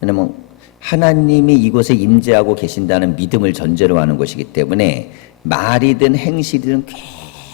왜냐면 하나님이 이곳에 임재하고 계신다는 믿음을 전제로 하는 것이기 때문에 말이든 행실이든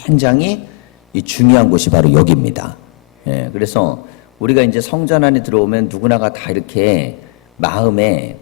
굉장히 중요한 곳이 바로 여기입니다. 예, 그래서 우리가 이제 성전 안에 들어오면 누구나가 다 이렇게 마음에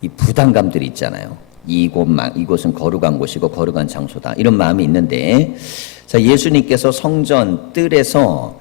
이 부담감들이 있잖아요. 이곳은 거룩한 곳이고 거룩한 장소다. 이런 마음이 있는데, 자, 예수님께서 성전 뜰에서,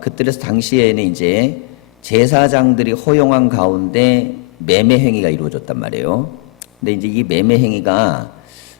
그 뜰에서 당시에는 이제 제사장들이 허용한 가운데 매매 행위가 이루어졌단 말이에요. 근데 이제 이 매매 행위가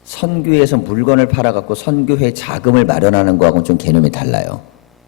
선교회에서 물건을 팔아갖고 선교회 자금을 마련하는 거하고는 좀 개념이 달라요.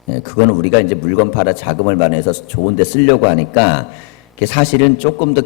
예, 그거는 우리가 이제 물건 팔아 자금을 마련해서 좋은 데 쓰려고 하니까 사실은 조금 더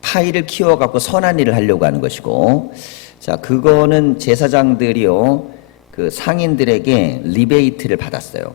파이를 키워갖고 선한 일을 하려고 하는 것이고, 자, 그거는 제사장들이요, 그 상인들에게 리베이트를 받았어요.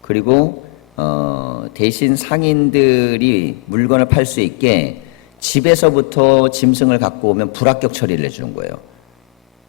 그리고, 대신 상인들이 물건을 팔 수 있게 집에서부터 짐승을 갖고 오면 불합격 처리를 해주는 거예요.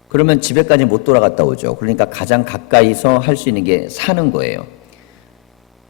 그러면 집에까지 못 돌아갔다 오죠. 그러니까 가장 가까이서 할 수 있는 게 사는 거예요.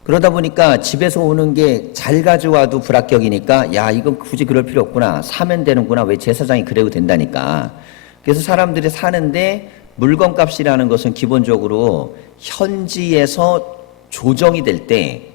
그러다 보니까 집에서 오는 게 잘 가져와도 불합격이니까, 야, 이건 굳이 그럴 필요 없구나. 사면 되는구나. 왜 제사장이 그래도 된다니까. 그래서 사람들이 사는데 물건값이라는 것은 기본적으로 현지에서 조정이 될 때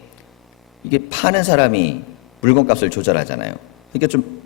이게 파는 사람이 물건값을 조절하잖아요. 그러니까 좀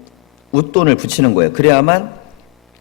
웃돈을 붙이는 거예요. 그래야만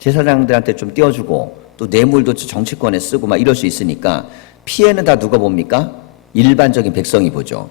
제사장들한테 좀 띄워주고 또 뇌물도 정치권에 쓰고 막 이럴 수 있으니까 피해는 다 누가 봅니까? 일반적인 백성이 보죠.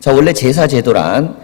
자, 원래 제사 제도란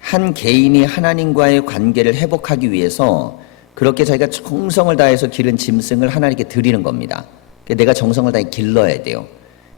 한 개인이 하나님과의 관계를 회복하기 위해서 그렇게 자기가 정성을 다해서 기른 짐승을 하나님께 드리는 겁니다. 내가 정성을 다해 길러야 돼요.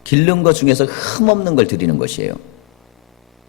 기른 것 중에서 흠없는 걸 드리는 것이에요.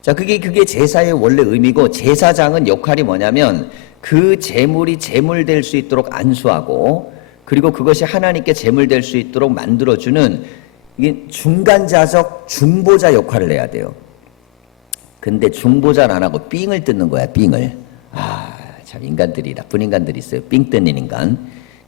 자, 그게 제사의 원래 의미고, 제사장은 역할이 뭐냐면 그 제물이 제물될 수 있도록 안수하고, 그리고 그것이 하나님께 제물될 수 있도록 만들어주는 이게 중간자적 중보자 역할을 해야 돼요. 근데 중보자는 안 하고 삥을 뜯는 거야, 삥을. 참 인간들이, 나쁜 인간들이 있어요. 삥 뜯는 인간.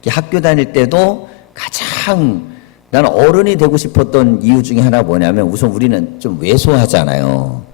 학교 다닐 때도 가장 나는 어른이 되고 싶었던 이유 중에 하나가 뭐냐면, 우선 우리는 좀 왜소하잖아요.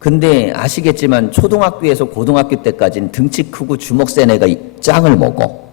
근데 아시겠지만 초등학교에서 고등학교 때까지는 등치 크고 주먹 센 애가 짱을 먹어.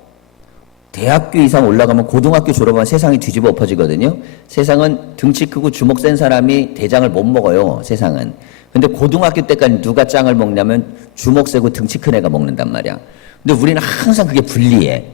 대학교 이상 올라가면 고등학교 졸업하면 세상이 뒤집어 엎어지거든요. 세상은 등치 크고 주먹 센 사람이 대장을 못 먹어요, 세상은. 근데 고등학교 때까지 누가 짱을 먹냐면 주먹 세고 등치 큰 애가 먹는단 말이야. 근데 우리는 항상 그게 불리해.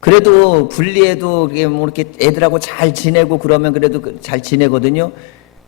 그래도 불리해도 뭐 이렇게 애들하고 잘 지내고 그러면 그래도 잘 지내거든요.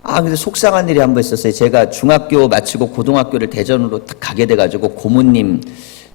근데 속상한 일이 한 번 있었어요. 제가 중학교 마치고 고등학교를 대전으로 딱 가게 돼가지고 고모님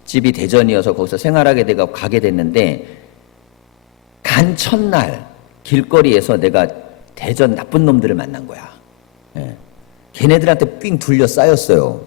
집이 대전이어서 거기서 생활하게 돼가 가게 됐는데, 간 첫날 길거리에서 내가 대전 나쁜 놈들을 만난 거야. 예. 걔네들한테 삥 둘려 쌓였어요.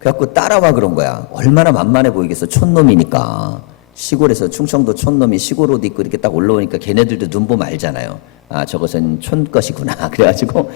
그래갖고 따라와 그런 거야. 얼마나 만만해 보이겠어. 촌놈이니까. 시골에서 충청도 촌놈이 시골 옷 입고 이렇게 딱 올라오니까 걔네들도 눈 보면 알잖아요. 저것은 촌것이구나. 그래가지고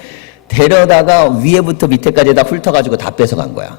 데려다가 위에부터 밑에까지 다 훑어가지고 다 뺏어간 거야.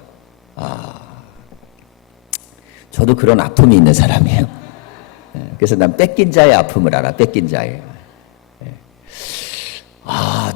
저도 그런 아픔이 있는 사람이에요. 그래서 난 뺏긴 자의 아픔을 알아. 뺏긴 자의.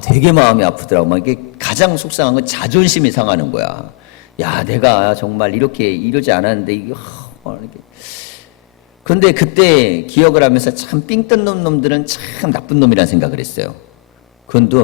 되게 마음이 아프더라고. 막 이게 가장 속상한 건 자존심이 상하는 거야. 야, 내가 정말 이렇게 이러지 않았는데 이게 이렇게. 그런데 그때 기억을 하면서 참 삥 뜯는 놈들은 참 나쁜 놈이라는 생각을 했어요. 그런데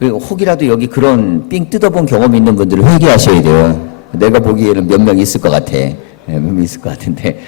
혹이라도 여기 그런 삥 뜯어본 경험이 있는 분들은 회개하셔야 돼요. 내가 보기에는 몇 명 있을 것 같아. 몇 명 있을 것 같은데,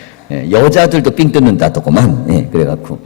여자들도 삥 뜯는다더구만. 그래갖고.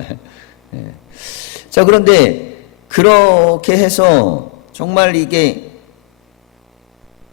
자, 그런데 그렇게 해서 정말 이게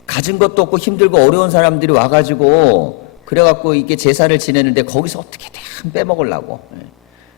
가진 것도 없고 힘들고 어려운 사람들이 와가지고 그래갖고 이게 제사를 지내는데 거기서 어떻게든 빼먹으려고.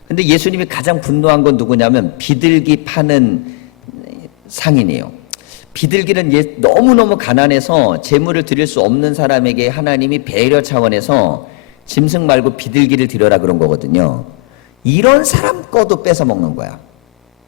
근데 예수님이 가장 분노한 건 누구냐면 비둘기 파는 상인이에요. 비둘기는 너무너무 가난해서 재물을 드릴 수 없는 사람에게 하나님이 배려 차원에서 짐승 말고 비둘기를 드려라 그런 거거든요. 이런 사람 거도 뺏어 먹는 거야.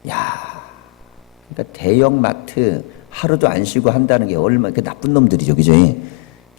그러니까 대형 마트 하루도 안 쉬고 한다는 게 얼마나 나쁜 놈들이죠, 그죠?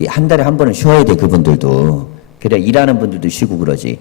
한 달에 한 번은 쉬어야 돼, 그분들도. 그래, 일하는 분들도 쉬고 그러지.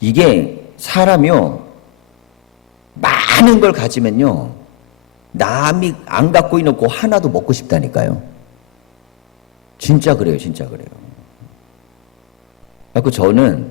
이게 사람이요, 많은 걸 가지면요, 남이 안 갖고 있는 거 하나도 먹고 싶다니까요. 진짜 그래요, 진짜 그래요. 그래서 저는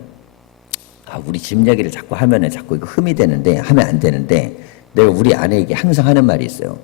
우리 집 얘기를 자꾸 하면은 자꾸 이거 흠이 되는데 하면 안 되는데 내가 우리 아내에게 항상 하는 말이 있어요.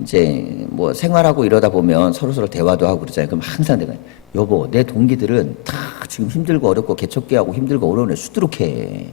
이제 뭐 생활하고 이러다 보면 서로서로 대화도 하고 그러잖아요. 그럼 항상 내가 여보 내 동기들은 다 지금 힘들고 어렵고 개척기하고 힘들고 어려운데 수두룩해.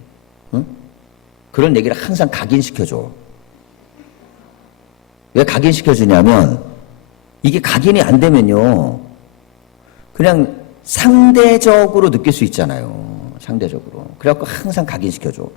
응? 그런 얘기를 항상 각인시켜줘. 왜 각인시켜주냐면 이게 각인이 안 되면요 그냥 상대적으로 느낄 수 있잖아요. 상대적으로. 그래갖고 항상 각인시켜줘.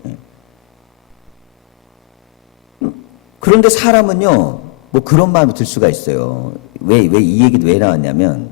그런데 사람은요 뭐 그런 마음이 들 수가 있어요. 왜 이 얘기도 왜 나왔냐면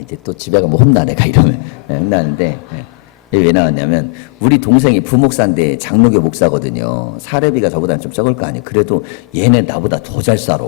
이제 또 집에 가면 혼나 내가 이러면 혼나는데 왜 나왔냐면 우리 동생이 부목사인데 장로교 목사거든요. 사례비가 저보다는 좀 적을 거 아니에요. 그래도 얘네 나보다 더 잘 살아.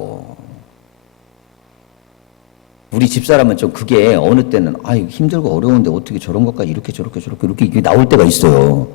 우리 집사람은 좀 그게 어느 때는 힘들고 어려운데 어떻게 저런 것까지 이렇게 저렇게 이게 나올 때가 있어요.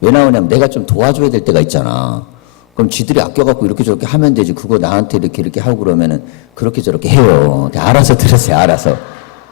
왜 나오냐면 내가 좀 도와줘야 될 때가 있잖아. 그럼 지들이 아껴갖고 이렇게 저렇게 하면 되지. 그거 나한테 이렇게 하고 그러면은 그렇게 저렇게 해요. 알아서 들으세요.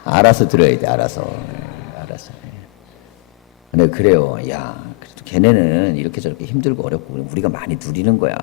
알아서 들어야 돼. 알아서. 근데 그래요. 야, 그래도 걔네는 이렇게 저렇게 힘들고 어렵고 우리가 많이 누리는 거야.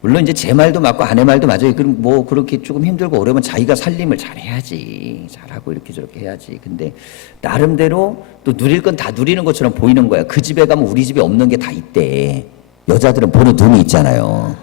물론 이제 제 말도 맞고 아내 말도 맞아요. 그럼 뭐 그렇게 조금 힘들고 어려우면 자기가 살림을 잘 해야지. 잘하고 이렇게 저렇게 해야지. 근데 나름대로 또 누릴 건 다 누리는 것처럼 보이는 거야. 그 집에 가면 우리 집에 없는 게 다 있대. 여자들은 보는 눈이 있잖아요.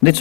근데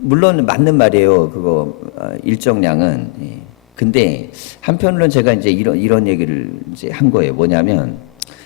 물론 맞는 말이에요. 그거 일정량은. 근데 한편으로는 제가 이제 이런 얘기를 이제 한 거예요. 뭐냐면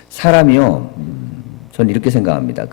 사람이요. 저는 이렇게 생각합니다.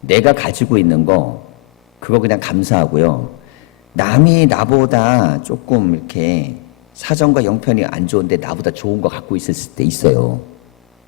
내가 가지고 있는 거 그거 그냥 감사하고요. 남이 나보다 조금 이렇게 사정과 형편이 안 좋은데 나보다 좋은 거 갖고 있을 때 있어요.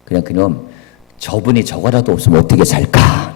그럼 저분이 저거라도 없으면 어떻게 살까?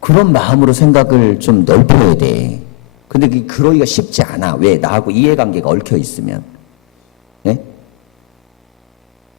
그런 마음으로 생각을 좀 넓혀야 돼. 근데 그러기가 쉽지 않아. 왜? 나하고 이해관계가 얽혀 있으면. 예?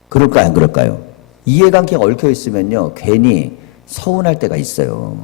그럴까요? 안 그럴까요? 이해관계가 얽혀 있으면요. 괜히 서운할 때가 있어요.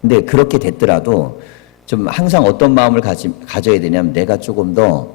근데 그렇게 됐더라도 좀 항상 어떤 마음을 가져야 되냐면 내가 조금 더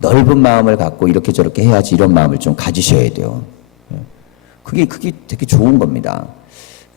넓은 마음을 갖고 이렇게 저렇게 해야지 이런 마음을 좀 가지셔야 돼요. 그게 되게 좋은 겁니다.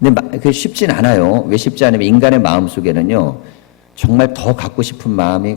근데 그게 쉽진 않아요. 왜 쉽지 않으면 인간의 마음 속에는요. 정말 더 갖고 싶은 마음이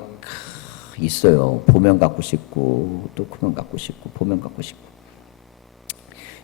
있어요. 보면 갖고 싶고 또 크면 갖고 싶고 보면 갖고 싶고.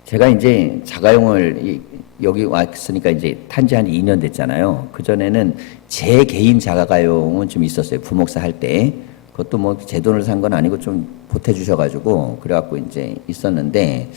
제가 이제 자가용을 여기 왔으니까 이제 탄지 한 2년 됐잖아요. 그전에는 제 개인 자가용은 좀 있었어요. 부목사 할 때. 그것도 뭐 제 돈을 산 건 아니고 좀 보태주셔가지고 그래갖고 이제 있었는데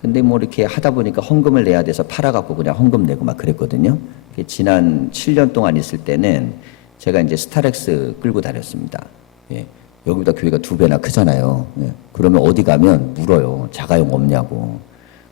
근데 뭐 이렇게 하다 보니까 헌금을 내야 돼서 팔아갖고 그냥 헌금 내고 막 그랬거든요. 지난 7년 동안 있을 때는 제가 이제 스타렉스 끌고 다녔습니다. 예. 여기보다 교회가 2배나 크잖아요. 예. 그러면 어디 가면 물어요. 자가용 없냐고.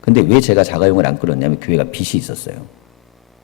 근데 왜 제가 자가용을 안 끌었냐면 교회가 빚이 있었어요.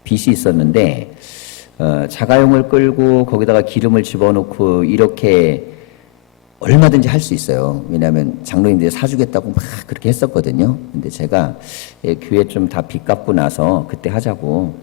빚이 있었는데 자가용을 끌고 거기다가 기름을 집어넣고 이렇게 얼마든지 할 수 있어요. 왜냐하면 장로님들이 사주겠다고 막 그렇게 했었거든요. 근데 제가 교회 좀 다 빚 갚고 나서 그때 하자고.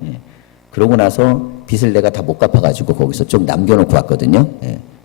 그러고 나서 빚을 내가 다 못 갚아가지고 거기서 좀 남겨놓고 왔거든요.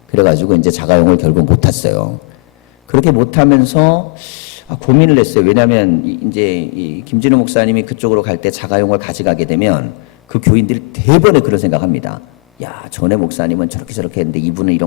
그래가지고 이제 자가용을 결국 못 탔어요. 그렇게 못하면서 고민을 했어요. 왜냐하면 이제 이 김진우 목사님이 그쪽으로 갈 때 자가용을 가져가게 되면 그 교인들이 대번에 그런 생각합니다. 야, 전에 목사님은 저렇게 했는데 이분은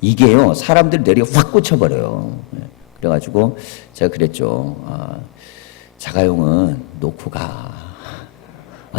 이게요 사람들 뇌리에 확 꽂혀버려요. 그래가지고 제가 그랬죠. 자가용은 놓고 가.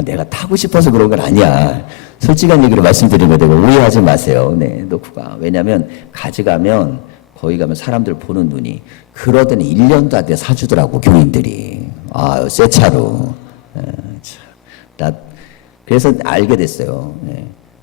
내가 타고 싶어서 그런 건 아니야. 솔직한 얘기로 말씀드리는 거되고 오해하지 마세요. 네, 놓고 가. 왜냐하면 가져가면 거기 가면 사람들 보는 눈이 그러더니 1년도 안 돼 사주더라고 교인들이. 새 차로. 그래서 알게 됐어요.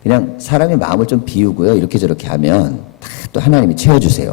그냥 사람의 마음을 좀 비우고요. 이렇게 저렇게 하면 다 또 하나님이 채워주세요.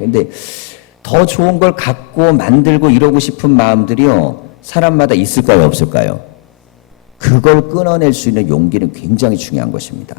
근데 더 좋은 걸 갖고 만들고 이러고 싶은 마음들이요. 사람마다 있을까요? 없을까요? 그걸 끊어낼 수 있는 용기는 굉장히 중요한 것입니다.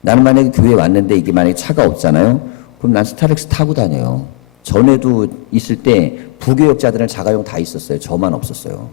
나는 만약에 교회에 왔는데 이게 만약에 차가 없잖아요. 그럼 난 스타렉스 타고 다녀요. 전에도 있을 때 부교역자들은 자가용 다 있었어요. 저만 없었어요.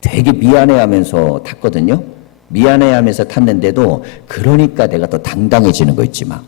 되게 미안해하면서 탔거든요. 미안해하면서 탔는데도 그러니까 내가 더 당당해지는 거 있지 막.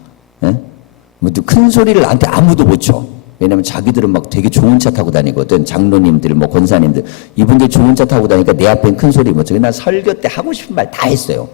큰 소리를 나한테 아무도 못 쳐. 왜냐면 자기들은 막 되게 좋은 차 타고 다니거든. 장로님들, 뭐 권사님들. 이분들 좋은 차 타고 다니니까 내 앞엔 큰 소리 못 쳐. 난 설교 때 하고 싶은 말 다 했어요.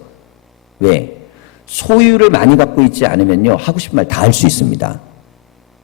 왜? 소유를 많이 갖고 있지 않으면요, 하고 싶은 말 다 할 수 있습니다.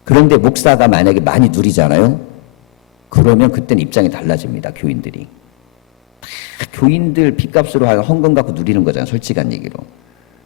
그런데 목사가 만약에 많이 누리잖아요? 그러면 그때는 입장이 달라집니다, 교인들이. 다 교인들 빚값으로 헌금 갖고 누리는 거잖아요, 솔직한 얘기로.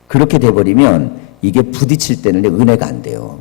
그렇게 돼버리면 이게 부딪힐 때는 은혜가 안 돼요.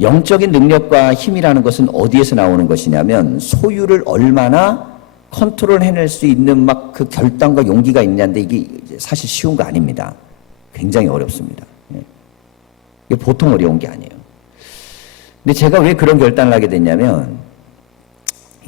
영적인 능력과 힘이라는 것은 어디에서 나오는 것이냐면 소유를 얼마나 컨트롤 해낼 수 있는 막 그 결단과 용기가 있냐인데 이게 사실 쉬운 거 아닙니다. 굉장히 어렵습니다. 이게 보통 어려운 게 아니에요. 근데 제가 왜 그런 결단을 하게 됐냐면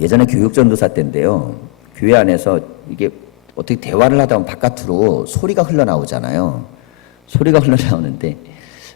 예전에 교육전도사 때인데요. 교회 안에서 이게 어떻게 대화를 하다 보면 바깥으로 소리가 흘러나오잖아요. 소리가 흘러나오는데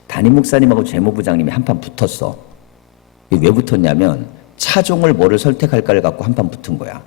담임 목사님하고 재무부장님이 한판 붙었어. 왜 붙었냐면 차종을 뭐를 선택할까를 갖고 한판 붙은 거야.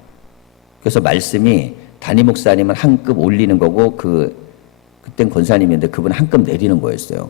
그래서 말씀이 담임 목사님은 한 급 올리는 거고 그땐 권사님인데 그분은 한 급 내리는 거였어요.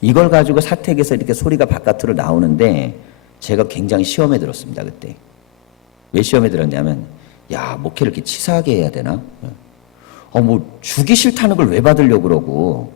이걸 가지고 사택에서 이렇게 소리가 바깥으로 나오는데 제가 굉장히 시험에 들었습니다. 그때. 왜 시험에 들었냐면 야, 목회를 이렇게 치사하게 해야 되나? 뭐 주기 싫다는 걸 왜 받으려고 그러고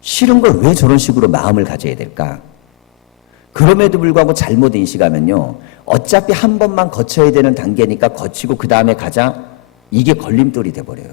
싫은 걸 왜 저런 식으로 마음을 가져야 될까? 그럼에도 불구하고 잘못 인식하면요, 어차피 한 번만 거쳐야 되는 단계니까 거치고 그 다음에 가자, 이게 걸림돌이 돼버려요.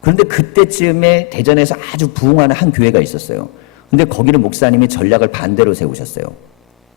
그런데 그때쯤에 대전에서 아주 부흥하는 한 교회가 있었어요. 근데 거기는 목사님이 전략을 반대로 세우셨어요.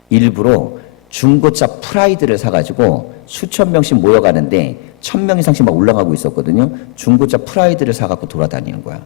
일부러 중고차 프라이드를 사가지고 수천 명씩 모여가는데 1000명 이상씩 막 올라가고 있었거든요. 중고차 프라이드를 사갖고 돌아다니는 거야.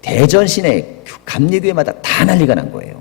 대전 시내 감리교회마다 다 난리가 난 거예요.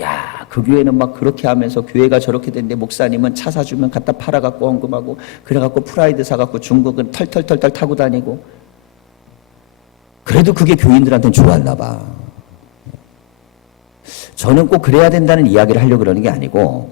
야, 그 교회는 막 그렇게 하면서 교회가 저렇게 됐는데 목사님은 차 사주면 갖다 팔아갖고 헌금하고 그래갖고 프라이드 사갖고 중국은 털털털털 타고 다니고. 그래도 그게 교인들한테는 좋았나 봐. 저는 꼭 그래야 된다는 이야기를 하려고 그러는 게 아니고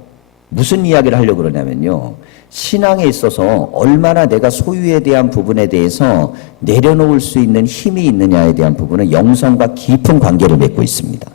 무슨 이야기를 하려고 그러냐면요, 신앙에 있어서 얼마나 내가 소유에 대한 부분에 대해서 내려놓을 수 있는 힘이 있느냐에 대한 부분은 영성과 깊은 관계를 맺고 있습니다.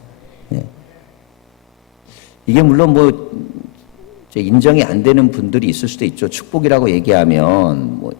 이게 물론 뭐 인정이 안 되는 분들이 있을 수도 있죠. 축복이라고 얘기하면 뭐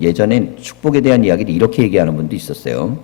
예전엔 축복에 대한 이야기를 이렇게 얘기하는 분도 있었어요.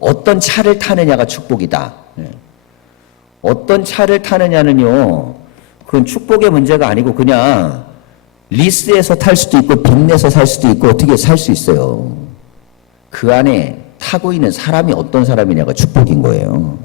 어떤 차를 타느냐가 축복이다. 어떤 차를 타느냐는요, 그건 축복의 문제가 아니고 그냥 리스에서 탈 수도 있고 빚내서 살 수도 있고 어떻게 살 수 있어요. 그 안에 타고 있는 사람이 어떤 사람이냐가 축복인 거예요.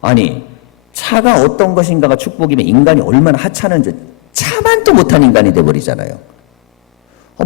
아니, 차가 어떤 것인가가 축복이면 인간이 얼마나 하찮은지 차만 또 못한 인간이 돼버리잖아요.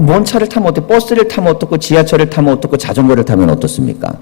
뭔 차를 타면 어떻고, 버스를 타면 어떻고, 지하철을 타면 어떻고, 자전거를 타면 어떻습니까?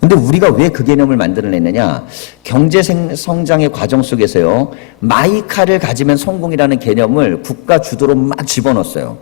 근데 우리가 왜 그 개념을 만들어냈느냐? 경제 성장의 과정 속에서요, 마이카를 가지면 성공이라는 개념을 국가 주도로 막 집어넣었어요.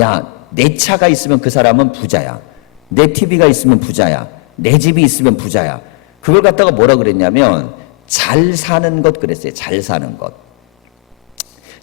야, 내 차가 있으면 그 사람은 부자야. 내 TV가 있으면 부자야. 내 집이 있으면 부자야. 그걸 갖다가 뭐라 그랬냐면 잘 사는 것 그랬어요. 잘 사는 것.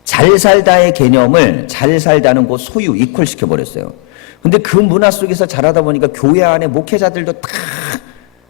잘 살다의 개념을 잘 살다는 거 소유 이퀄 시켜버렸어요. 근데 그 문화 속에서 자라다 보니까 교회 안에 목회자들도 다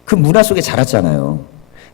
그 문화 속에 자랐잖아요.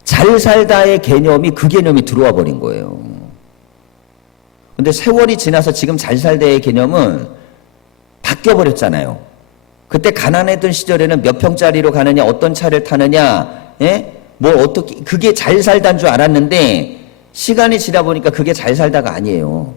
잘 살다의 개념이 그 개념이 들어와 버린 거예요. 근데 세월이 지나서 지금 잘 살다의 개념은 바뀌어 버렸잖아요. 그때 가난했던 시절에는 몇 평짜리로 가느냐, 어떤 차를 타느냐, 뭐 어떻게, 그게 잘 살다인 줄 알았는데 시간이 지나 보니까 그게 잘 살다가 아니에요.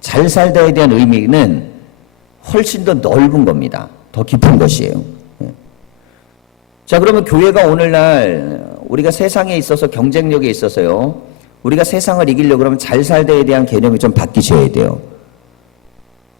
잘 살다에 대한 의미는 훨씬 더 넓은 겁니다. 더 깊은 것이에요. 자, 그러면 교회가 오늘날 우리가 세상에 있어서 경쟁력에 있어서요, 우리가 세상을 이기려고 그러면 잘 살다에 대한 개념이 좀 바뀌셔야 돼요.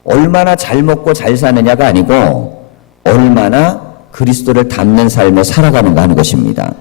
얼마나 잘 먹고 잘 사느냐가 아니고 얼마나 그리스도를 닮는 삶을 살아가는가 하는 것입니다.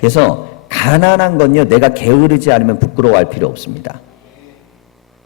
그래서 가난한 건요, 내가 게으르지 않으면 부끄러워할 필요 없습니다.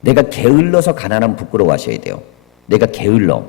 내가 게을러서 가난하면 부끄러워하셔야 돼요. 내가 게을러,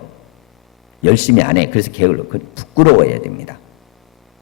열심히 안 해, 그래서 게을러, 부끄러워해야 됩니다.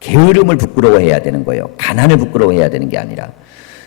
게으름을 부끄러워해야 되는 거예요. 가난을 부끄러워해야 되는 게 아니라.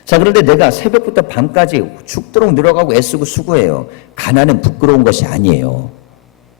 자, 그런데 내가 새벽부터 밤까지 죽도록 늘어가고 애쓰고 수고해요. 가난은 부끄러운 것이 아니에요.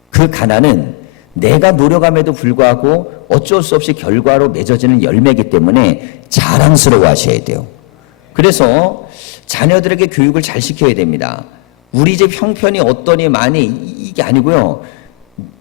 그 가난은 내가 노력함에도 불구하고 어쩔 수 없이 결과로 맺어지는 열매이기 때문에 자랑스러워 하셔야 돼요. 그래서 자녀들에게 교육을 잘 시켜야 됩니다. 우리 집 형편이 어떠니 많이 이게 아니고요.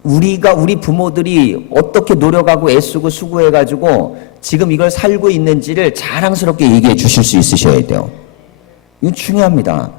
우리 부모들이 어떻게 노력하고 애쓰고 수고해가지고 지금 이걸 살고 있는지를 자랑스럽게 얘기해 주실 수 있으셔야 돼요. 이건 중요합니다.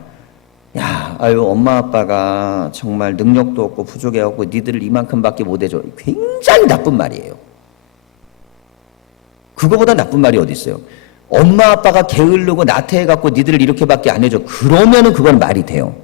야, 아유, 엄마 아빠가 정말 능력도 없고 부족해갖고 니들을 이만큼밖에 못해줘. 굉장히 나쁜 말이에요. 그거보다 나쁜 말이 어디 있어요? 엄마 아빠가 게으르고 나태해갖고 니들을 이렇게밖에 안 해줘. 그러면은 그건 말이 돼요.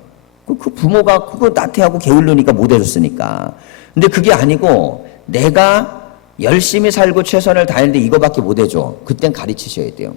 그 부모가 그거 나태하고 게을르니까 못해줬으니까. 근데 그게 아니고 내가 열심히 살고 최선을 다했는데 이거밖에 못해줘. 그땐 가르치셔야 돼요.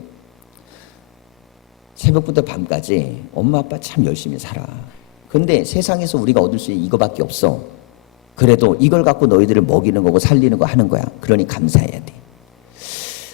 새벽부터 밤까지 엄마 아빠 참 열심히 살아. 근데 세상에서 우리가 얻을 수 있는 이거밖에 없어. 그래도 이걸 갖고 너희들을 먹이는 거고 살리는 거 하는 거야. 그러니 감사해야 돼.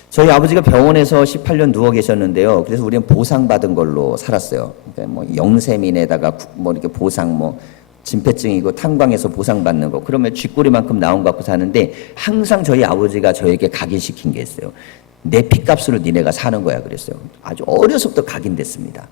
저희 아버지가 병원에서 18년 누워 계셨는데요. 그래서 우리는 보상받은 걸로 살았어요. 그러니까 뭐 영세민에다가 뭐 이렇게 보상 뭐 진폐증이고 탄광에서 보상받는 거. 그러면 쥐꼬리만큼 나온 거 갖고 사는데 항상 저희 아버지가 저에게 각인시킨 게 있어요. 내 피값으로 니네가 사는 거야 그랬어요. 아주 어려서부터 각인됐습니다.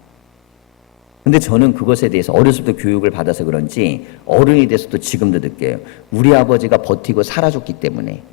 근데 저는 그것에 대해서 어려서부터 교육을 받아서 그런지 어른이 돼서도 지금도 느껴요. 우리 아버지가 버티고 살아줬기 때문에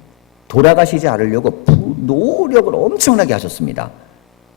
돌아가시지 않으려고 노력을 엄청나게 하셨습니다.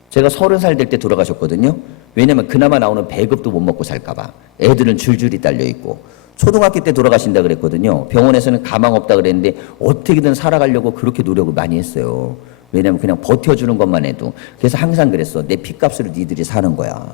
제가 30살 될 때 돌아가셨거든요. 왜냐면 그나마 나오는 배급도 못 먹고 살까봐. 애들은 줄줄이 딸려있고. 초등학교 때 돌아가신다 그랬거든요. 병원에서는 가망 없다 그랬는데 어떻게든 살아가려고 그렇게 노력을 많이 했어요. 왜냐면 그냥 버텨주는 것만 해도. 그래서 항상 그랬어. 내 피값으로 니들이 사는 거야.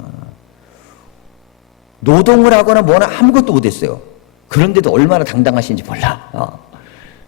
노동을 하거나 뭐나 아무것도 못했어요. 그런데도 얼마나 당당하신지 몰라.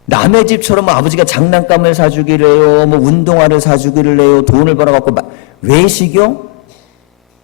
남의 집처럼 뭐 아버지가 장난감을 사주기를 해요. 뭐 운동화를 사주기를 해요. 돈을 벌어갖고 외식이요?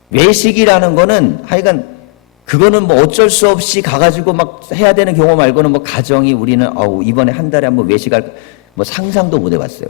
외식이라는 거는 하여간 그거는 뭐 어쩔 수 없이 가가지고 막 해야 되는 경우 말고는 뭐 가정이 우리는 이번에 한 달에 한번 외식할 뭐 상상도 못 해봤어요.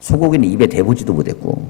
소고기는 입에 대보지도 못했고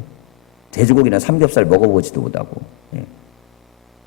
돼지고기나 삼겹살 먹어보지도 못하고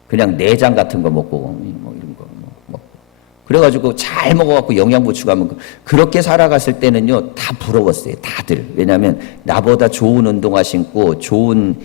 그냥 내장 같은 거 먹고 뭐 이런 거 먹고 그래가지고 잘 먹어갖고 영양 보충하면 그렇게 살아갔을 때는요 다 부러웠어요. 다들. 왜냐하면 나보다 좋은 운동화 신고 좋은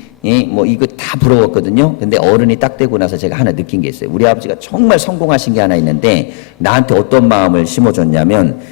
뭐 이거 다 부러웠거든요. 근데 어른이 딱 되고 나서 제가 하나 느낀 게 있어요. 우리 아버지가 정말 성공하신 게 하나 있는데 나한테 어떤 마음을 심어줬냐면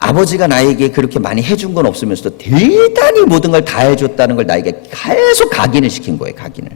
아버지가 나에게 그렇게 많이 해준 건 없으면서도 대단히 모든 걸 다 해줬다는 걸 나에게 계속 각인을 시킨 거예요. 각인을.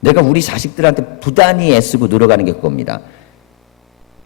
내가 우리 자식들한테 부단히 애쓰고 노력하는 게 그겁니다.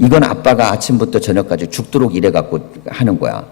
이건 아빠가 아침부터 저녁까지 죽도록 일해갖고 하는 거야.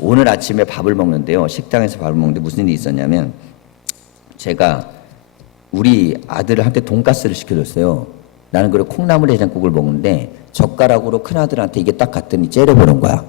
오늘 아침에 밥을 먹는데요. 식당에서 밥을 먹는데 무슨 일이 있었냐면 제가 우리 아들한테 돈가스를 시켜줬어요. 나는 그래 콩나물 해장국을 먹는데 젓가락으로 큰아들한테 이게 딱 갔더니 째려보는 거야.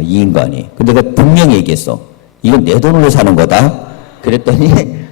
이 인간이. 근데 내가 분명히 얘기했어. 이건 내 돈으로 사는 거다. 그랬더니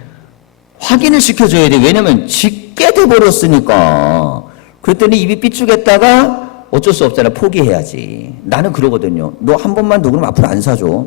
확인을 시켜줘야 돼. 왜냐면 짓게 돼버렸으니까. 그랬더니 입이 삐죽했다가 어쩔 수 없잖아. 포기해야지. 나는 그러거든요. 너 한 번만 더 그러면 앞으로 안 사줘.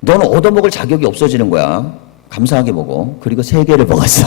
너는 얻어먹을 자격이 없어지는 거야. 감사하게 먹어. 그리고 3개를 먹었어.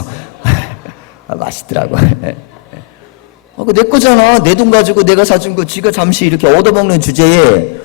맛있더라고. 내 거잖아. 내 돈 가지고 내가 사준 거 지가 잠시 이렇게 얻어먹는 주제에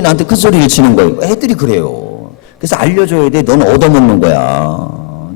나한테 큰 소리를 치는 거예요. 애들이 그래요. 그래서 알려줘야 돼. 넌 얻어먹는 거야.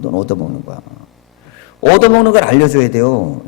넌 얻어먹는 거야. 얻어먹는 걸 알려줘야 돼요.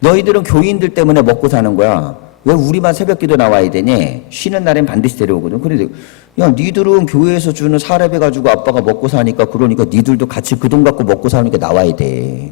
너희들은 교인들 때문에 먹고 사는 거야. 왜 우리만 새벽기도 나와야 되니? 쉬는 날엔 반드시 데려오거든. 그런데 야, 니들은 교회에서 주는 사례배 가지고 아빠가 먹고 사니까 그러니까 니들도 같이 그 돈 갖고 먹고 사니까 나와야 돼.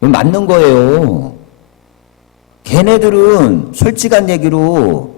맞는 거예요. 걔네들은 솔직한 얘기로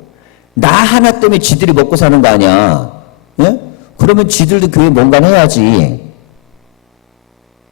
나 하나 때문에 지들이 먹고 사는 거 아니야. 예? 그러면 지들도 교회 뭔가 해야지.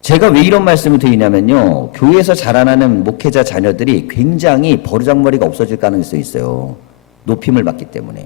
제가 왜 이런 말씀을 드리냐면요. 교회에서 자라나는 목회자 자녀들이 굉장히 버르장머리가 없어질 가능성이 있어요. 높임을 받기 때문에.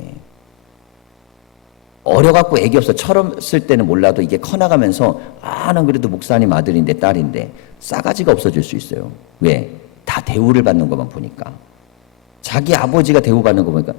어려갖고 애기 없어 철없을 때는 몰라도 이게 커나가면서 난 그래도 목사님 아들인데 딸인데 싸가지가 없어질 수 있어요. 왜? 다 대우를 받는 것만 보니까. 자기 아버지가 대우받는 거 보니까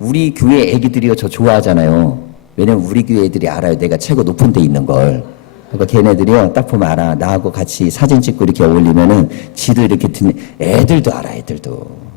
우리 교회 애기들이요 저 좋아하잖아요. 왜냐면 우리 교회 애들이 알아요. 내가 최고 높은 데 있는 걸. 그러니까 걔네들이요, 딱 보면 알아. 나하고 같이 사진 찍고 이렇게 어울리면은 지도 이렇게 듣는, 애들도 알아, 애들도.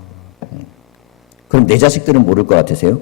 그럼 내 자식들은 모를 것 같으세요?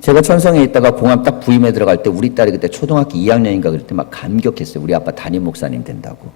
제가 천성에 있다가 공항 딱 부임해 들어갈 때 우리 딸이 그때 초등학교 2학년인가 그럴 때 막 감격했어요. 우리 아빠 담임 목사님 된다고.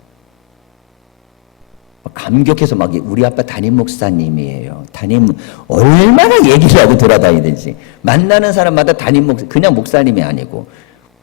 막 감격해서 막 우리 아빠 담임 목사님이에요. 담임, 얼마나 얘기를 하고 돌아다니든지. 만나는 사람마다 담임 목사, 그냥 목사님이 아니고.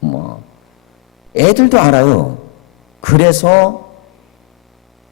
뭐. 애들도 알아요. 그래서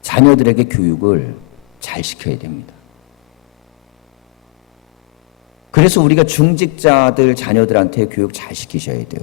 자녀들에게 교육을 잘 시켜야 됩니다. 그래서 우리가 중직자들 자녀들한테 교육 잘 시키셔야 돼요.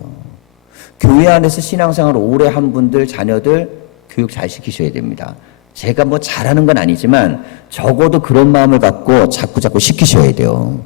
교회 안에서 신앙생활 오래 한 분들 자녀들 교육 잘 시키셔야 됩니다. 제가 뭐 잘하는 건 아니지만 적어도 그런 마음을 갖고 자꾸 시키셔야 돼요.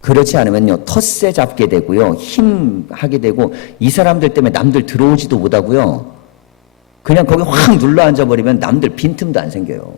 그렇지 않으면요, 텃세 잡게 되고요, 힘하게 되고, 이 사람들 때문에 남들 들어오지도 못하고요, 그냥 거기 확 눌러 앉아버리면 남들 빈틈도 안 생겨요.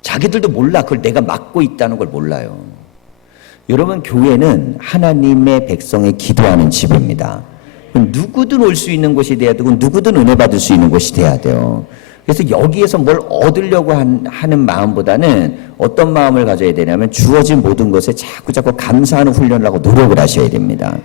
자기들도 몰라. 그걸 내가 맡고 있다는 걸 몰라요. 여러분, 교회는 하나님의 백성의 기도하는 집입니다. 누구든 올 수 있는 곳이 돼야 되고, 누구든 은혜 받을 수 있는 곳이 돼야 돼요. 그래서 여기에서 뭘 얻으려고 하는 마음보다는 어떤 마음을 가져야 되냐면 주어진 모든 것에 자꾸 감사하는 훈련을 하고 노력을 하셔야 됩니다.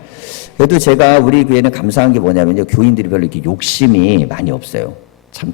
그래도 제가 우리 교회는 감사한 게 뭐냐면요, 교인들이 별로 이렇게 욕심이 많이 없어요. 참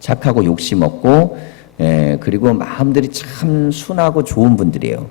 착하고 욕심 없고, 그리고 마음들이 참 순하고 좋은 분들이에요.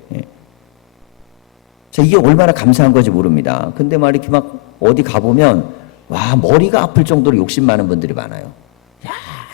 이게 얼마나 감사한 건지 모릅니다. 근데 막 이렇게 막 어디 가보면 와, 머리가 아플 정도로 욕심 많은 분들이 많아요. 야,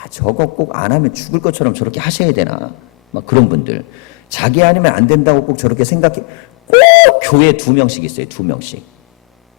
저거 꼭 안 하면 죽을 것처럼 저렇게 하셔야 되나? 막 그런 분들. 자기 아니면 안 된다고 꼭 저렇게 생각해. 꼭 교회에 2명씩 있어요. 2명씩.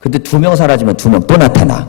근데 2명 사라지면 2명 또 나타나.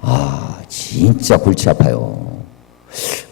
아, 진짜 골치 아파요.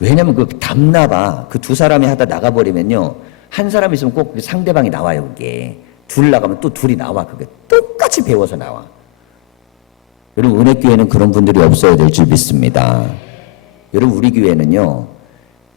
왜냐면 그 답나봐. 그 2사람이 하다 나가버리면요, 한 사람 있으면 꼭 상대방이 나와요. 그게 둘 나가면 또 둘이 나와. 그게 똑같이 배워서 나와. 여러분, 은혜교회는 그런 분들이 없어야 될 줄 믿습니다. 여러분, 우리 교회는요,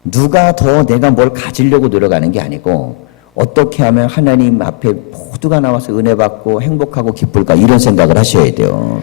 누가 더 내가 뭘 가지려고 노력하는 게 아니고 어떻게 하면 하나님 앞에 모두가 나와서 은혜 받고 행복하고 기쁠까, 이런 생각을 하셔야 돼요.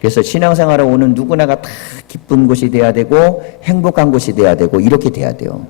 그래서 신앙생활에 오는 누구나가 다 기쁜 곳이 돼야 되고 행복한 곳이 돼야 되고 이렇게 돼야 돼요.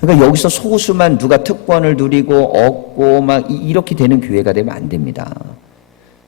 그러니까 여기서 소수만 누가 특권을 누리고 얻고 막 이렇게 되는 교회가 되면 안 됩니다.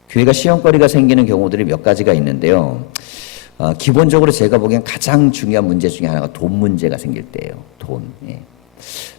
교회가 시험거리가 생기는 경우들이 몇 가지가 있는데요. 기본적으로 제가 보기엔 가장 중요한 문제 중에 하나가 돈 문제가 생길 때예요. 돈. 예.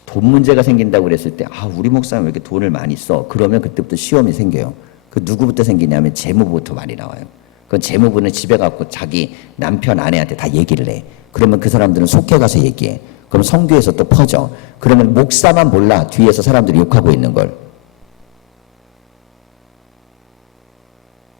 돈 문제가 생긴다고 그랬을 때, 우리 목사님 왜 이렇게 돈을 많이 써? 그러면 그때부터 시험이 생겨요. 그 누구부터 생기냐면 재무부부터 많이 나와요. 그건 재무부는 집에 가고 자기 남편, 아내한테 다 얘기를 해. 그러면 그 사람들은 속해 가서 얘기해. 그럼 성교에서 또 퍼져. 그러면 목사만 몰라. 뒤에서 사람들이 욕하고 있는 걸.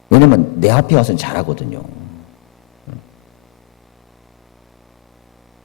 왜냐면 내 앞에 와서는 잘하거든요.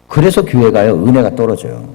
그래서 교회가요, 은혜가 떨어져요.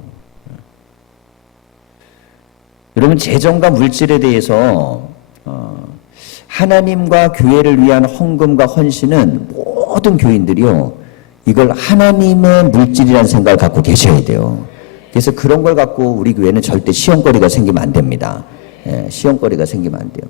여러분, 재정과 물질에 대해서 하나님과 교회를 위한 헌금과 헌신은 모든 교인들이요, 이걸 하나님의 물질이라는 생각을 갖고 계셔야 돼요. 그래서 그런 걸 갖고 우리 교회는 절대 시험거리가 생기면 안 됩니다. 시험거리가 생기면 안 돼요.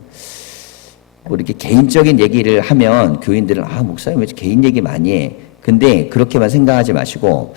뭐 이렇게 개인적인 얘기를 하면 교인들은 목사님 왜 개인 얘기 많이 해? 근데 그렇게만 생각하지 마시고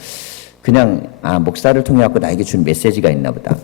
그냥 목사를 통해 갖고 나에게 준 메시지가 있나 보다.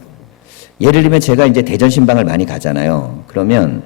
예를 들면 제가 이제 대전 신방을 많이 가잖아요. 그러면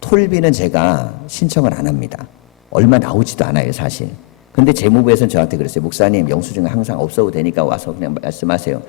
톨비는 제가 신청을 안 합니다. 얼마 나오지도 않아요, 사실. 근데 재무부에서는 저한테 그랬어요. 목사님, 영수증 항상 없어도 되니까 와서 그냥 말씀하세요.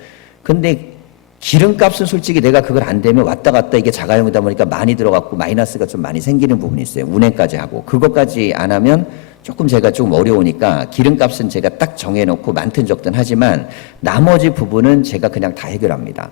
근데 기름값은 솔직히 내가 그걸 안 되면 왔다 갔다 이게 자가용이다 보니까 많이 들어갔고 마이너스가 좀 많이 생기는 부분이 있어요. 운행까지 하고. 그것까지 안 하면 조금 제가 좀 어려우니까 기름값은 제가 딱 정해놓고 많든 적든 하지만 나머지 부분은 제가 그냥 다 해결합니다.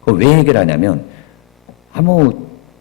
그걸 왜 해결하냐면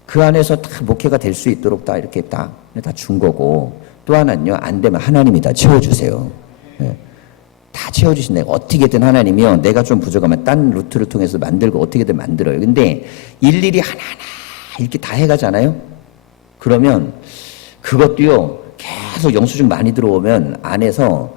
그 안에서 다 목회가 될 수 있도록 다 이렇게 다 준 거고, 또 하나는요, 안 되면 하나님이 다 채워주세요. 다 채워주신다. 어떻게든 하나님이요, 내가 좀 부족하면 딴 루트를 통해서 만들고 어떻게든 만들어요. 근데 일일이 하나하나 이렇게 다 해가잖아요. 그러면 그것도요, 계속 영수증 많이 들어오면 안에서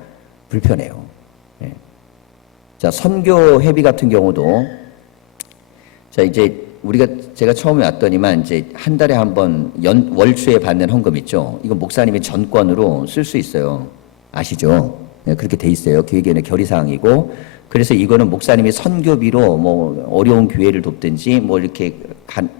불편해요. 자, 선교 회비 같은 경우도, 자, 이제 제가 처음에 왔더니만 이제 한 달에 한 번 월초에 받는 헌금 있죠. 이거 목사님이 전권으로 쓸 수 있어요. 아시죠? 네, 그렇게 돼 있어요. 교회계획의 결의사항이고. 그래서 이거는 목사님이 선교비로 뭐 어려운 교회를 돕든지 뭐 이렇게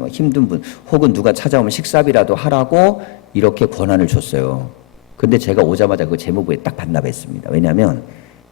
힘든 분 혹은 누가 찾아오면 식사비라도 하라고 이렇게 권한을 줬어요. 근데 제가 오자마자 그 재무부에 딱 반납했습니다. 왜냐하면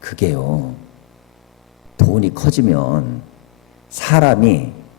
그게요. 돈이 커지면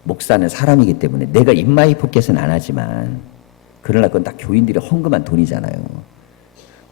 목사는 사람이기 때문에 내가 인마이 포켓은 안 하지만 그러나 그건 딱 교인들이 헌금한 돈이잖아요.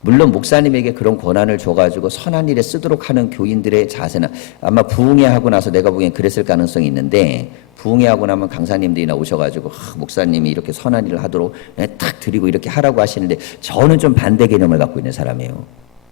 물론 목사님에게 그런 권한을 줘가지고 선한 일에 쓰도록 하는 교인들의 자세는 아마 부흥회하고 나서 내가 보기엔 그랬을 가능성이 있는데 부흥회하고 나면 강사님들이나 오셔가지고 목사님이 이렇게 선한 일을 하도록 탁 드리고 이렇게 하라고 하시는데 저는 좀 반대 개념을 갖고 있는 사람이에요.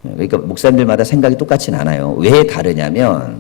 그러니까 목사님들마다 생각이 똑같진 않아요. 왜 다르냐면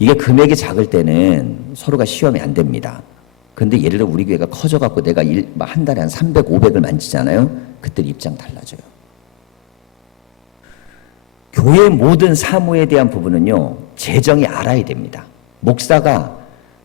이게 금액이 작을 때는 서로가 시험이 안 됩니다. 근데 예를 들어 우리 교회가 커져갖고 내가 한 달에 한 300, 500을 만지잖아요. 그때 입장 달라져요. 교회 모든 사무에 대한 부분은요, 재정이 알아야 됩니다. 목사가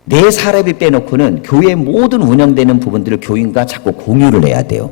내 사례비 빼놓고는 교회 모든 운영되는 부분들을 교인과 자꾸 공유를 해야 돼요.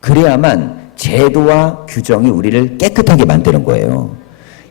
그래야만 제도와 규정이 우리를 깨끗하게 만드는 거예요.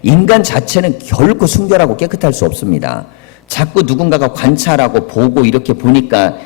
인간 자체는 결코 순결하고 깨끗할 수 없습니다. 자꾸 누군가가 관찰하고 보고 이렇게 보니까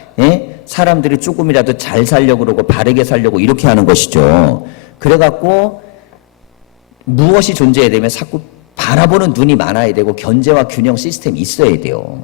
사람들이 조금이라도 잘 살려고 그러고 바르게 살려고 이렇게 하는 것이죠. 그래갖고 무엇이 존재해야 되면 자꾸 바라보는 눈이 많아야 되고 견제와 균형 시스템이 있어야 돼요.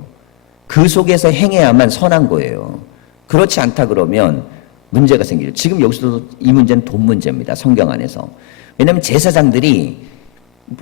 그 속에서 행해야만 선한 거예요. 그렇지 않다 그러면 문제가 생기죠. 지금 여기서도 이 문제는 돈 문제입니다. 성경 안에서. 왜냐하면 제사장들이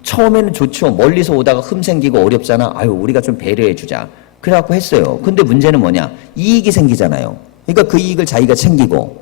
처음에는 좋죠. 멀리서 오다가 흠 생기고 어렵잖아. 아유 우리가 좀 배려해 주자. 그래갖고 했어요. 근데 문제는 뭐냐. 이익이 생기잖아요. 그러니까 그 이익을 자기가 챙기고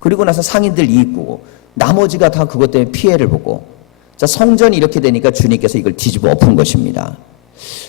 그리고 나서 상인들 이익 보고 나머지가 다 그것 때문에 피해를 보고 자, 성전이 이렇게 되니까 주님께서 이걸 뒤집어 엎은 것입니다.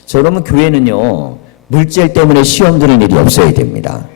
자, 그러면 교회는요, 물질 때문에 시험 드는 일이 없어야 됩니다.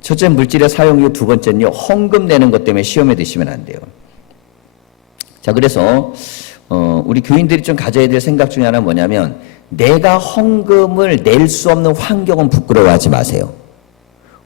첫째 물질의 사용이고 두 번째는요, 헌금 내는 것 때문에 시험에 드시면 안 돼요. 자, 그래서, 우리 교인들이 좀 가져야 될 생각 중에 하나는 뭐냐면, 내가 헌금을 낼 수 없는 환경은 부끄러워하지 마세요.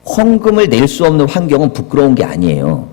헌금을 낼 수 없는 환경은 부끄러운 게 아니에요.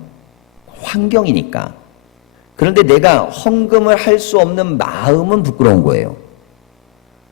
환경이니까. 그런데 내가 헌금을 할 수 없는 마음은 부끄러운 거예요.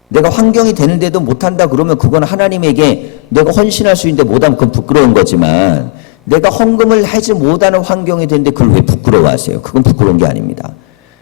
내가 환경이 되는데도 못한다 그러면 그건 하나님에게 내가 헌신할 수 있는데 못하면 그건 부끄러운 거지만 내가 헌금을 하지 못하는 환경이 되는데 그걸 왜 부끄러워하세요? 그건 부끄러운 게 아닙니다.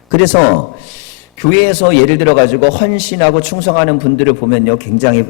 그래서 교회에서 예를 들어가지고 헌신하고 충성하는 분들을 보면요 굉장히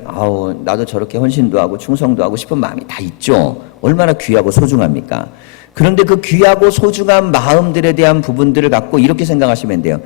나도 저렇게 헌신도 하고 충성도 하고 싶은 마음이 다 있죠. 얼마나 귀하고 소중합니까? 그런데 그 귀하고 소중한 마음들에 대한 부분들을 갖고 이렇게 생각하시면 돼요.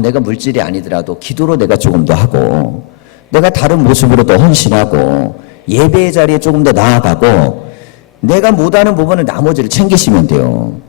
내가 물질이 아니더라도 기도로 내가 조금 더 하고 내가 다른 모습으로 더 헌신하고 예배의 자리에 조금 더 나아가고 내가 못하는 부분은 나머지를 챙기시면 돼요.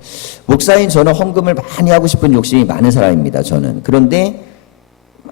목사인 저는 헌금을 많이 하고 싶은 욕심이 많은 사람입니다. 저는. 그런데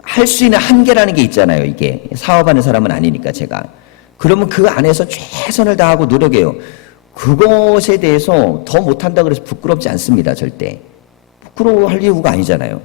할 수 있는 한계라는 게 있잖아요. 이게 사업하는 사람은 아니니까 제가. 그러면 그 안에서 최선을 다하고 노력해요. 그것에 대해서 더 못한다 그래서 부끄럽지 않습니다. 절대. 부끄러워할 이유가 아니잖아요.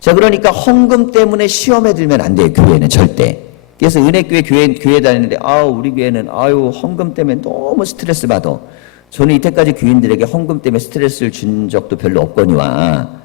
자, 그러니까 헌금 때문에 시험에 들면 안 돼요. 교회는 절대. 그래서 은혜교회 교회 다니는데 우리 교회는 헌금 때문에 너무 스트레스 받아. 저는 이때까지 교인들에게 헌금 때문에 스트레스를 준 적도 별로 없거니와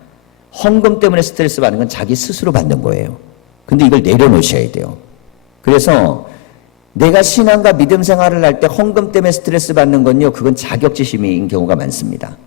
헌금 때문에 스트레스 받는 건 자기 스스로 받는 거예요. 근데 이걸 내려놓으셔야 돼요. 그래서 내가 신앙과 믿음 생활을 할 때 헌금 때문에 스트레스 받는 건요, 그건 자격지심인 경우가 많습니다.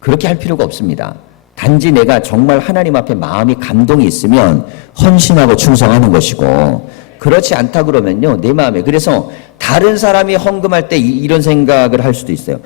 그렇게 할 필요가 없습니다. 단지 내가 정말 하나님 앞에 마음이 감동이 있으면 헌신하고 충성하는 것이고, 그렇지 않다 그러면요, 내 마음에. 그래서 다른 사람이 헌금할 때 이런 생각을 할 수도 있어요.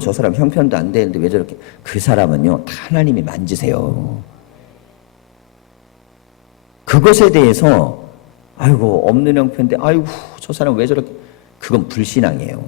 저 사람 형편도 안 되는데 왜 저렇게. 그 사람은요, 다 하나님이 만지세요. 그것에 대해서 없는 형편인데, 저 사람 왜 저렇게. 그건 불신앙이에요.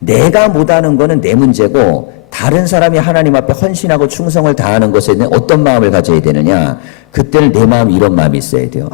내가 못하는 거는 내 문제고, 다른 사람이 하나님 앞에 헌신하고 충성을 다하는 것에 대한 어떤 마음을 가져야 되느냐. 그때는 내 마음이 이런 마음이 있어야 돼요.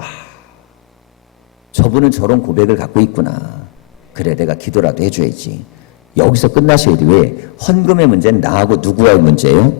저분은 저런 고백을 갖고 있구나. 그래, 내가 기도라도 해줘야지. 여기서 끝나셔야 돼. 왜? 헌금의 문제는 나하고 누구와의 문제예요?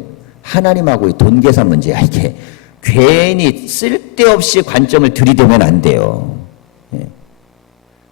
하나님하고의 돈 계산 문제야, 이게. 괜히 쓸데없이 관점을 들이대면 안 돼요.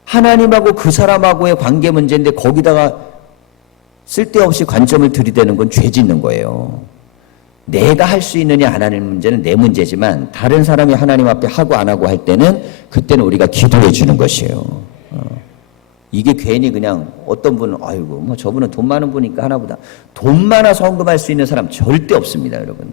하나님하고 그 사람하고의 관계 문제인데 거기다가 쓸데없이 관점을 들이대는 건 죄 짓는 거예요. 내가 할 수 있느냐 안 하는 문제는 내 문제지만 다른 사람이 하나님 앞에 하고 안 하고 할 때는 그때는 우리가 기도해 주는 것이에요. 이게 괜히 그냥 어떤 분은 아이고 뭐 저분은 돈 많은 분이니까 하나보다. 돈 많아서 헌금할 수 있는 사람 절대 없습니다, 여러분.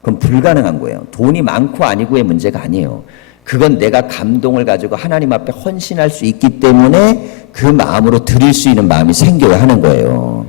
그건 불가능한 거예요. 돈이 많고 아니고의 문제가 아니에요. 그건 내가 감동을 가지고 하나님 앞에 헌신할 수 있기 때문에 그 마음으로 드릴 수 있는 마음이 생겨야 하는 거예요.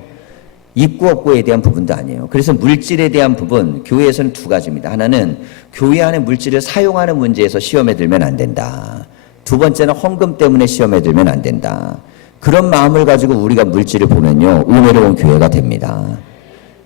있고 없고에 대한 부분도 아니에요. 그래서 물질에 대한 부분, 교회에서는 두 가지입니다. 하나는 교회 안에 물질을 사용하는 문제에서 시험에 들면 안 된다. 두 번째는 헌금 때문에 시험에 들면 안 된다. 그런 마음을 가지고 우리가 물질을 보면요, 은혜로운 교회가 됩니다.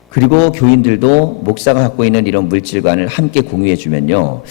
그리고 교인들도 목사가 갖고 있는 이런 물질관을 함께 공유해 주면요,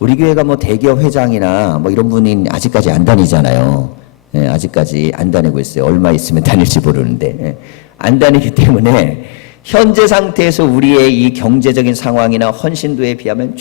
우리 교회가 뭐 대기업 회장이나 뭐 이런 분이 아직까지 안 다니잖아요. 예, 아직까지 안 다니고 있어요. 얼마 있으면 다닐지 모르는데. 예, 안 다니기 때문에 현재 상태에서 우리의 이 경제적인 상황이나 헌신도에 비하면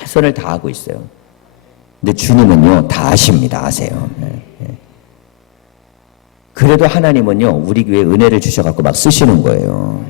최선을 다하고 있어요. 근데 주님은요, 다 아십니다. 아세요. 예, 예. 그래도 하나님은요, 우리 교회에 은혜를 주셔갖고 막 쓰시는 거예요.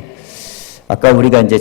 아까 우리가 이제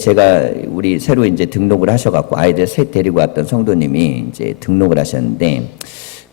우리 새로 이제 등록을 하셔갖고 아이들 셋 데리고 왔던 성도님이 이제 등록을 하셨는데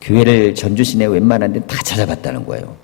교회를 전주 시내 웬만한 데는 다 찾아봤다는 거예요.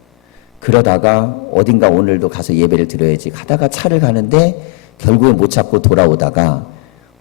그러다가 어딘가 오늘도 가서 예배를 드려야지 가다가 차를 가는데 결국에 못 찾고 돌아오다가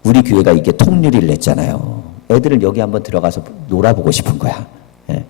우리 교회가 이게 통유리를 냈잖아요. 애들은 여기 한번 들어가서 놀아보고 싶은 거야. 예.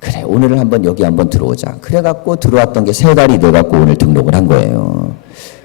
그래, 오늘은 한번 여기 한번 들어오자. 그래갖고 들어왔던 게 3달이 돼갖고 오늘 등록을 한 거예요.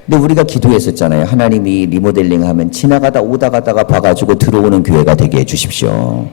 근데 우리가 기도했었잖아요. 하나님이 리모델링 하면 지나가다 오다 가다가 봐가지고 들어오는 교회가 되게 해주십시오.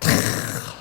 다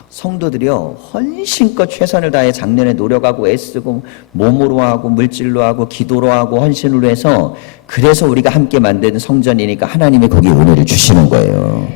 성도들이요, 헌신껏 최선을 다해 작년에 노력하고 애쓰고 몸으로 하고 물질로 하고 기도로 하고 헌신으로 해서 그래서 우리가 함께 만든 성전이니까 하나님이 거기에 은혜를 주시는 거예요.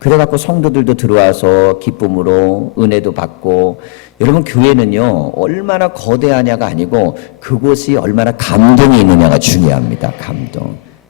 그래갖고 성도들도 들어와서 기쁨으로 은혜도 받고. 여러분, 교회는요 얼마나 거대하냐가 아니고 그곳이 얼마나 감동이 있느냐가 중요합니다.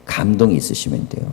감동이 있으시면 돼요.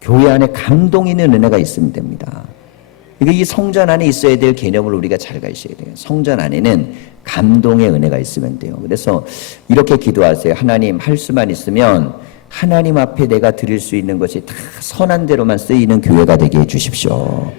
교회 안에 감동 있는 은혜가 있으면 됩니다. 이 성전 안에 있어야 될 개념을 우리가 잘 가셔야 돼요. 성전 안에는 감동의 은혜가 있으면 돼요. 그래서 이렇게 기도하세요. 하나님, 할 수만 있으면 하나님 앞에 내가 드릴 수 있는 것이 다 선한 대로만 쓰이는 교회가 되게 해주십시오.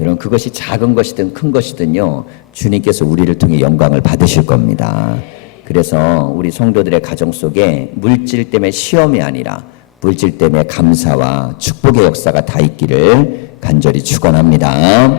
여러분, 그것이 작은 것이든 큰 것이든요, 주님께서 우리를 통해 영광을 받으실 겁니다. 그래서 우리 성도들의 가정 속에 물질 때문에 시험이 아니라 물질 때문에 감사와 축복의 역사가 다 있기를 간절히 축원합니다.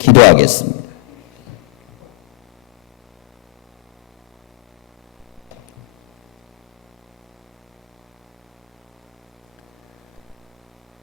기도하겠습니다.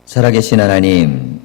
살아계신 하나님,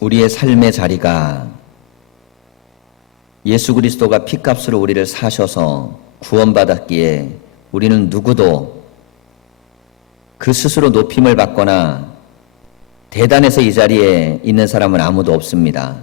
우리의 삶의 자리가 예수 그리스도가 피값으로 우리를 사셔서 구원받았기에 우리는 누구도 그 스스로 높임을 받거나 대단해서 이 자리에 있는 사람은 아무도 없습니다.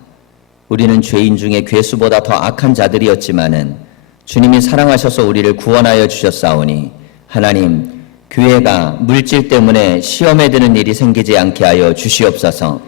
우리는 죄인 중에 괴수보다 더 악한 자들이었지만은 주님이 사랑하셔서 우리를 구원하여 주셨사오니 하나님, 교회가 물질 때문에 시험에 드는 일이 생기지 않게 하여 주시옵소서.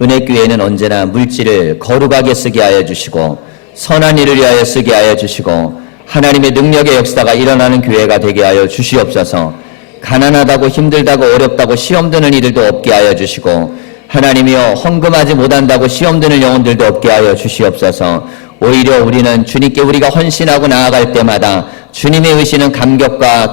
은혜교회는 언제나 물질을 거룩하게 쓰게 하여 주시고 선한 일을 위하여 쓰게 하여 주시고 하나님의 능력의 역사가 일어나는 교회가 되게 하여 주시옵소서. 가난하다고 힘들다고 어렵다고 시험 드는 이들도 없게 하여 주시고 하나님이여 헌금하지 못한다고 시험 드는 영혼들도 없게 하여 주시옵소서. 오히려 우리는 주님께 우리가 헌신하고 나아갈 때마다 주님의 의시는 감격과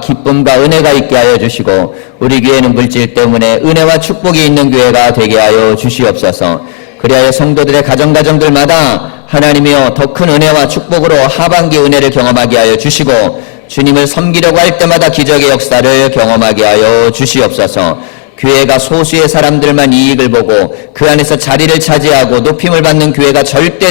기쁨과 은혜가 있게 하여 주시고 우리 교회는 물질 때문에 은혜와 축복이 있는 교회가 되게 하여 주시옵소서. 그리하여 성도들의 가정들마다 하나님이여 더 큰 은혜와 축복으로 하반기 은혜를 경험하게 하여 주시고 주님을 섬기려고 할 때마다 기적의 역사를 경험하게 하여 주시옵소서. 교회가 소수의 사람들만 이익을 보고 그 안에서 자리를 차지하고 높임을 받는 교회가 절대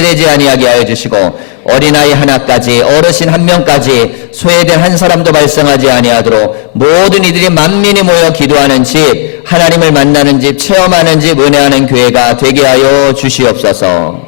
되지 아니하게 하여 주시고 어린아이 하나까지 어르신 한 명까지 소외된 한 사람도 발생하지 아니하도록 모든 이들이 만민이 모여 기도하는 집, 하나님을 만나는 집, 체험하는 집, 은혜하는 교회가 되게 하여 주시옵소서.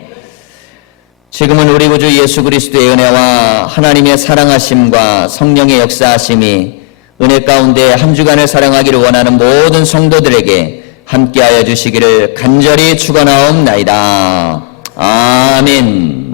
지금은 우리 구주 예수 그리스도의 은혜와 하나님의 사랑하심과 성령의 역사하심이 은혜 가운데 한 주간을 사랑하기를 원하는 모든 성도들에게 함께하여 주시기를 간절히 축원하옵나이다. 아멘.